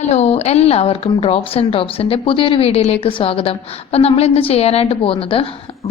Hello, എല്ലാവർക്കും drops and ഡ്രോപ്സിൻ്റെ പുതിയൊരു വീഡിയോയിലേക്ക് സ്വാഗതം. അപ്പം നമ്മളിന്ന് ചെയ്യാനായിട്ട് പോകുന്നത്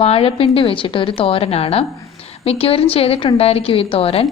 വാഴപ്പിണ്ടി വെച്ചിട്ട് ഒരു തോരനാണ്. മിക്കവരും ചെയ്തിട്ടുണ്ടായിരിക്കും ഈ തോരൻ.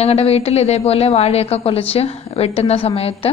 ഞങ്ങളുടെ വീട്ടിൽ ഇതേപോലെ വാഴയൊക്കെ കുലച്ച് വെട്ടുന്ന സമയത്ത്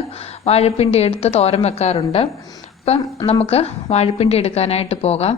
വാഴപ്പിണ്ടി എടുത്ത് തോരൻ വെക്കാറുണ്ട്. അപ്പം നമുക്ക് വാഴപ്പിണ്ടി എടുക്കാനായിട്ട് പോകാം.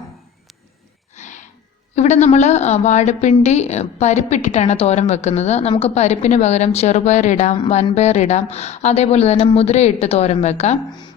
ഇവിടെ നമ്മൾ വാഴപ്പിണ്ടി പരിപ്പിട്ടിട്ടാണ് തോരൻ വെക്കുന്നത്. നമുക്ക് പരിപ്പിന് പകരം ചെറുപയർ ഇടാം, വൻപയർ ഇടാം, അതേപോലെ തന്നെ മുതിരയിട്ട് തോരൻ വെക്കാം.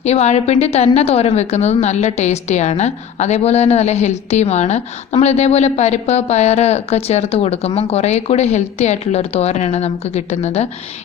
ഈ വാഴപ്പിണ്ടി തന്നെ തോരൻ വെക്കുന്നത് നല്ല ടേസ്റ്റിയാണ്, അതേപോലെ തന്നെ നല്ല ഹെൽത്തിയുമാണ്. നമ്മൾ ഇതേപോലെ പരിപ്പ് പയർ ഒക്കെ ചേർത്ത് കൊടുക്കുമ്പം കുറേ കൂടി ഹെൽത്തി ആയിട്ടുള്ളൊരു തോരനാണ് നമുക്ക് കിട്ടുന്നത്.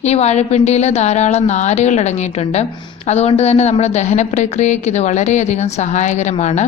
ഈ വാഴപ്പിണ്ടിയിൽ ധാരാളം നാരുകൾ അടങ്ങിയിട്ടുണ്ട്. അതുകൊണ്ട് തന്നെ നമ്മുടെ ദഹന പ്രക്രിയയ്ക്ക് ഇത് വളരെയധികം സഹായകരമാണ്.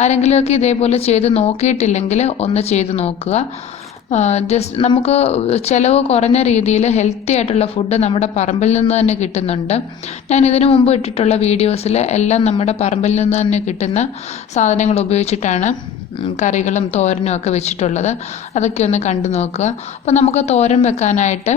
ആരെങ്കിലുമൊക്കെ ഇതേപോലെ ചെയ്ത് നോക്കിയിട്ടില്ലെങ്കിൽ ഒന്ന് ചെയ്ത് നോക്കുക. ജസ്റ്റ് നമുക്ക് ചിലവ് കുറഞ്ഞ രീതിയിൽ ഹെൽത്തി ആയിട്ടുള്ള ഫുഡ് നമ്മുടെ പറമ്പിൽ നിന്ന് തന്നെ കിട്ടുന്നുണ്ട്. ഞാൻ ഇതിനു മുമ്പ് ഇട്ടിട്ടുള്ള വീഡിയോസിൽ എല്ലാം നമ്മുടെ പറമ്പിൽ നിന്ന് തന്നെ കിട്ടുന്ന സാധനങ്ങൾ ഉപയോഗിച്ചിട്ടാണ് കറികളും തോരനും ഒക്കെ വെച്ചിട്ടുള്ളത്. അതൊക്കെ ഒന്ന് കണ്ടു നോക്കുക. അപ്പോൾ നമുക്ക് തോരൻ വെക്കാനായിട്ട്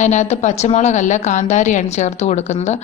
അതിനകത്ത് പച്ചമുളകല്ല, കാന്താരിയാണ് ചേർത്ത് കൊടുക്കുന്നത്.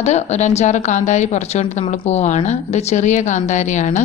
അത് ഒരു 5-6 കാന്താരി പറിച്ചുകൊണ്ട് നമ്മൾ പോവുകയാണ്. ഇത് ചെറിയ കാന്താരിയാണ്.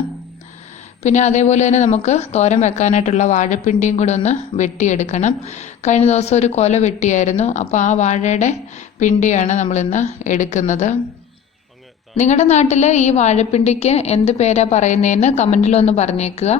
പിന്നെ അതേപോലെ തന്നെ നമുക്ക് തോരൻ വെക്കാനായിട്ടുള്ള വാഴപ്പിണ്ടിയും കൂടെ ഒന്ന് വെട്ടിയെടുക്കണം. കഴിഞ്ഞ ദിവസം ഒരു കൊല വെട്ടിയായിരുന്നു. അപ്പോൾ ആ വാഴയുടെ പിണ്ടിയാണ് നമ്മളിന്ന് എടുക്കുന്നത്. നിങ്ങളുടെ നാട്ടിൽ ഈ വാഴപ്പിണ്ടിക്ക് എന്ത് പേരാ പറയുന്നതെന്ന് കമൻറ്റിലൊന്ന് പറഞ്ഞേക്കുക.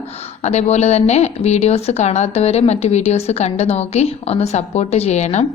അതേപോലെ തന്നെ വീഡിയോസ് കാണാത്തവർ മറ്റ് വീഡിയോസ് കണ്ടു നോക്കി ഒന്ന് സപ്പോർട്ട് ചെയ്യണം.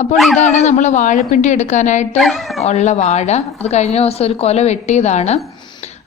അപ്പോൾ ഇതാണ് നമ്മൾ വാഴപ്പിണ്ടി എടുക്കാനായിട്ട് ഉള്ള വാഴ. അത് കഴിഞ്ഞ ദിവസം ഒരു കൊല വെട്ടിയതാണ്.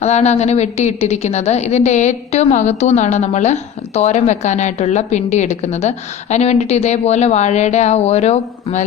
അതാണ് അങ്ങനെ വെട്ടിയിട്ടിരിക്കുന്നത്. ഇതിൻ്റെ ഏറ്റവും അകത്തു നിന്നാണ് നമ്മൾ തോരൻ വെക്കാനായിട്ടുള്ള പിണ്ടി എടുക്കുന്നത്. അതിന് വേണ്ടിയിട്ട് ഇതേപോലെ വാഴയുടെ ആ ഓരോ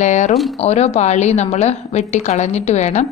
ലെയറും ഓരോ പാളിയും നമ്മൾ വെട്ടിക്കളഞ്ഞിട്ട് വേണം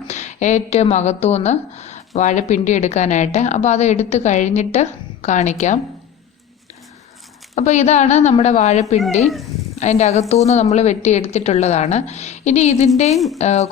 ഏറ്റവും അകത്തു നിന്ന് വാഴപ്പിണ്ടി എടുക്കാനായിട്ട്. അപ്പോൾ അത് എടുത്ത് കഴിഞ്ഞിട്ട് കാണിക്കാം. അപ്പോൾ ഇതാണ് നമ്മുടെ വാഴപ്പിണ്ടി. അതിൻ്റെ അകത്തുനിന്ന് നമ്മൾ വെട്ടിയെടുത്തിട്ടുള്ളതാണ്. ഇനി ഇതിൻ്റെയും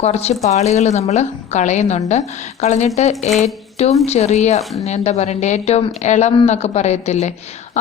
കുറച്ച് പാളികൾ നമ്മൾ കളയുന്നുണ്ട്. കളഞ്ഞിട്ട് ഏറ്റവും ചെറിയ എന്താ പറയണ്ടേ, ഏറ്റവും ഇളം എന്നൊക്കെ പറയത്തില്ലേ,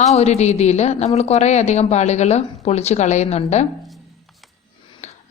ആ ഒരു രീതിയിൽ നമ്മൾ കുറേ അധികം പാളികൾ പൊളിച്ച് കളയുന്നുണ്ട്.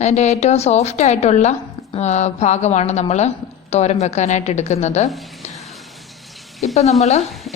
അതിൻ്റെ ഏറ്റവും സോഫ്റ്റ് ആയിട്ടുള്ള ഭാഗമാണ് നമ്മൾ തോരൻ വെക്കാനായിട്ട് എടുക്കുന്നത്. ഇപ്പം നമ്മൾ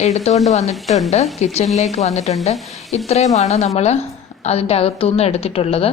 എടുത്തുകൊണ്ട് വന്നിട്ടുണ്ട്, കിച്ചണിലേക്ക് വന്നിട്ടുണ്ട്. ഇത്രയുമാണ് നമ്മൾ അതിൻ്റെ അകത്തുനിന്ന് എടുത്തിട്ടുള്ളത്.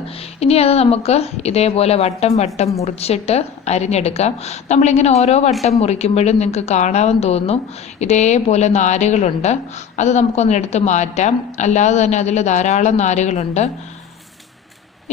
ഇനി അത് നമുക്ക് ഇതേപോലെ വട്ടം വട്ടം മുറിച്ചിട്ട് അരിഞ്ഞെടുക്കാം. നമ്മളിങ്ങനെ ഓരോ വട്ടം മുറിക്കുമ്പോഴും നിങ്ങൾക്ക് കാണാമെന്ന് തോന്നുന്നു ഇതേപോലെ നാരുകളുണ്ട്. അത് നമുക്കൊന്ന് എടുത്ത് മാറ്റാം. അല്ലാതെ തന്നെ അതിൽ ധാരാളം നാരുകളുണ്ട്.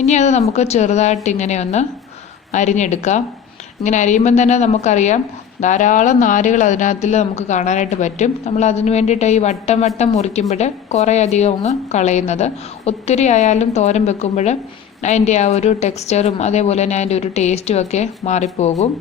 ഇനി അത് നമുക്ക് ചെറുതായിട്ട് ഇങ്ങനെ ഒന്ന് അരിഞ്ഞെടുക്കാം. ഇങ്ങനെ അരിയുമ്പം തന്നെ നമുക്കറിയാം ധാരാളം നാരുകൾ അതിനകത്തിൽ നമുക്ക് കാണാനായിട്ട് പറ്റും. നമ്മൾ അതിന് വേണ്ടിയിട്ട് ഈ വട്ടം വട്ടം മുറിക്കുമ്പോൾ കുറേ അധികം അങ്ങ് കളയുന്നത്. ഒത്തിരി ആയാലും തോരൻ വെക്കുമ്പോൾ അതിൻ്റെ ആ ഒരു ടെക്സ്ചറും അതേപോലെ തന്നെ അതിൻ്റെ ഒരു ടേസ്റ്റും ഒക്കെ മാറിപ്പോകും.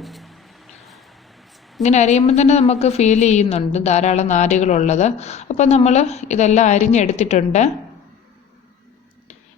ഇങ്ങനെ അരിയുമ്പോൾ തന്നെ നമുക്ക് ഫീൽ ചെയ്യുന്നുണ്ട് ധാരാളം നാരുകളുള്ളത്. അപ്പോൾ നമ്മൾ ഇതെല്ലാം അരിഞ്ഞെടുത്തിട്ടുണ്ട്.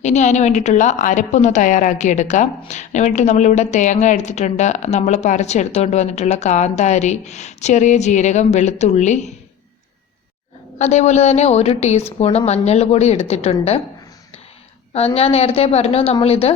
ഇനി അതിന് വേണ്ടിയിട്ടുള്ള അരപ്പൊന്ന് തയ്യാറാക്കിയെടുക്കാം. അതിന് വേണ്ടിയിട്ട് നമ്മളിവിടെ തേങ്ങ എടുത്തിട്ടുണ്ട്, നമ്മൾ പറിച്ചെടുത്തുകൊണ്ട് വന്നിട്ടുള്ള കാന്താരി, ചെറിയ ജീരകം, വെളുത്തുള്ളി, അതേപോലെ തന്നെ 1 ടീസ്പൂണ് മഞ്ഞൾപ്പൊടി എടുത്തിട്ടുണ്ട്. ഞാൻ നേരത്തെ പറഞ്ഞു നമ്മളിത്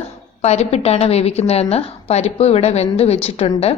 പരിപ്പിട്ടാണ് വേവിക്കുന്നതെന്ന്. പരിപ്പ് ഇവിടെ വെന്ത് വെച്ചിട്ടുണ്ട്.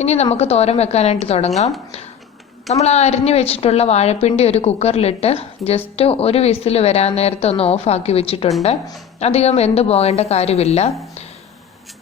ഇനി നമുക്ക് തോരൻ വെക്കാനായിട്ട് തുടങ്ങാം. നമ്മൾ അരിഞ്ഞു വെച്ചിട്ടുള്ള വാഴപ്പിണ്ടി ഒരു കുക്കറിലിട്ട് ജസ്റ്റ് ഒരു വിസിൽ വരാൻ നേരത്തെ ഒന്ന് ഓഫാക്കി വെച്ചിട്ടുണ്ട്. അധികം വെന്ത് പോകേണ്ട കാര്യമില്ല.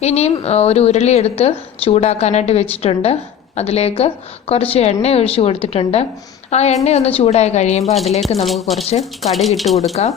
ഇനിയും ഒരു ഉരുളി എടുത്ത് ചൂടാക്കാനായിട്ട് വെച്ചിട്ടുണ്ട്. അതിലേക്ക് കുറച്ച് എണ്ണ ഒഴിച്ച് കൊടുത്തിട്ടുണ്ട്. ആ എണ്ണ ഒന്ന് ചൂടായി കഴിയുമ്പോൾ അതിലേക്ക് നമുക്ക് കുറച്ച് കടുക് ഇട്ട് കൊടുക്കാം.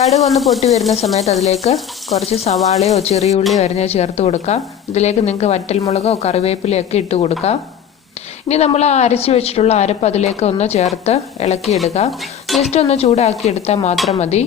കടുക് ഒന്ന് പൊട്ടി വരുന്ന സമയത്ത് അതിലേക്ക് കുറച്ച് സവാളയോ ചെറിയ ഉള്ളിയോ അരിഞ്ഞ് ചേർത്ത് കൊടുക്കാം. ഇതിലേക്ക് നിങ്ങൾക്ക് വറ്റൽമുളകോ കറിവേപ്പിലയോ ഒക്കെ ഇട്ട് കൊടുക്കാം. ഇനി നമ്മൾ അരച്ച് വെച്ചിട്ടുള്ള അരപ്പ് അതിലേക്ക് ഒന്ന് ചേർത്ത് ഇളക്കിയെടുക്കാം. ജസ്റ്റ് ഒന്ന് ചൂടാക്കിയെടുത്താൽ മാത്രം മതി.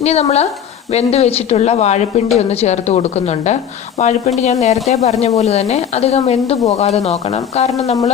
ഇനി നമ്മൾ വെന്ത് വെച്ചിട്ടുള്ള വാഴപ്പിണ്ടി ഒന്ന് ചേർത്ത് കൊടുക്കുന്നുണ്ട്. വാഴപ്പിണ്ടി ഞാൻ നേരത്തെ പറഞ്ഞ പോലെ തന്നെ അധികം വെന്ത് പോകാതെ നോക്കണം. കാരണം നമ്മൾ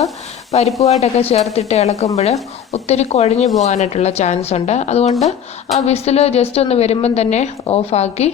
പരിപ്പുമായിട്ടൊക്കെ ചേർത്തിട്ട് ഇളക്കുമ്പോൾ ഒത്തിരി കുഴഞ്ഞു പോകാനായിട്ടുള്ള ചാൻസ് ഉണ്ട്. അതുകൊണ്ട് ആ വിസിൽ ജസ്റ്റ് ഒന്ന് വരുമ്പം തന്നെ ഓഫാക്കി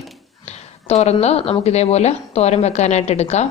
തുറന്ന് നമുക്കിതേപോലെ തോരൻ വെക്കാനായിട്ട് എടുക്കാം.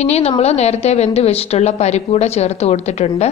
ഇനി നമ്മൾ നേരത്തെ വെന്ത് വെച്ചിട്ടുള്ള പരിപ്പ് കൂടെ ചേർത്ത് കൊടുത്തിട്ടുണ്ട്.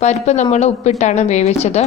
പരിപ്പ് നമ്മൾ ഉപ്പിട്ടാണ് വേവിച്ചത്.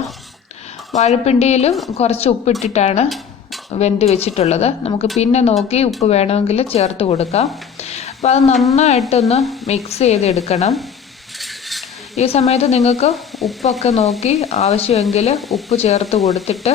വാഴപ്പിണ്ടിയിലും കുറച്ച് ഉപ്പിട്ടിട്ടാണ് വെന്ത് വെച്ചിട്ടുള്ളത്. നമുക്ക് പിന്നെ നോക്കി ഉപ്പ് വേണമെങ്കിൽ ചേർത്ത് കൊടുക്കാം. അപ്പോൾ അത് നന്നായിട്ടൊന്ന് മിക്സ് ചെയ്തെടുക്കണം. ഈ സമയത്ത് നിങ്ങൾക്ക് ഉപ്പൊക്കെ നോക്കി ആവശ്യമെങ്കിൽ ഉപ്പ് ചേർത്ത് കൊടുത്തിട്ട്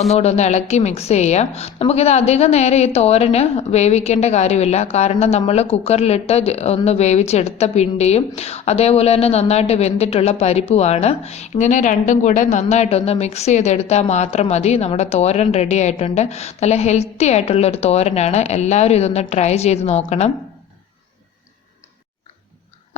ഒന്നുകൂടെ ഒന്ന് ഇളക്കി മിക്സ് ചെയ്യാം. നമുക്കിത് അധികം നേരം ഈ തോരന് വേവിക്കേണ്ട കാര്യമില്ല. കാരണം നമ്മൾ കുക്കറിലിട്ട് ഒന്ന് വേവിച്ചെടുത്ത പിണ്ടിയും അതേപോലെ തന്നെ നന്നായിട്ട് വെന്തിട്ടുള്ള പരിപ്പുമാണ്. ഇങ്ങനെ രണ്ടും കൂടെ നന്നായിട്ടൊന്ന് മിക്സ് ചെയ്തെടുത്താൽ മാത്രം മതി. നമ്മുടെ തോരൻ റെഡി ആയിട്ടുണ്ട്. നല്ല ഹെൽത്തി ആയിട്ടുള്ളൊരു തോരനാണ്. എല്ലാവരും ഇതൊന്ന് ട്രൈ ചെയ്ത് നോക്കണം.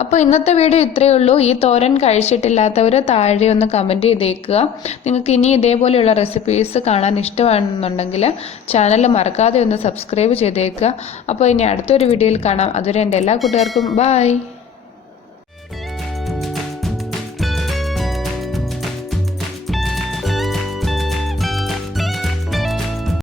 അപ്പോൾ ഇന്നത്തെ വീഡിയോ ഇത്രയേ ഉള്ളൂ. ഈ തോരൻ കഴിച്ചിട്ടില്ലാത്തവർ താഴെ ഒന്ന് കമൻറ്റ് ചെയ്തേക്കുക. നിങ്ങൾക്ക് ഇനി ഇതേപോലെയുള്ള റെസിപ്പീസ് കാണാൻ ഇഷ്ടമാണെന്നുണ്ടെങ്കിൽ ചാനൽ മറക്കാതെ ഒന്ന് സബ്സ്ക്രൈബ് ചെയ്തേക്കുക. അപ്പോൾ ഇനി അടുത്തൊരു വീഡിയോയിൽ കാണാം. അതുവരെ എൻ്റെ എല്ലാ കൂട്ടുകാർക്കും ബൈ.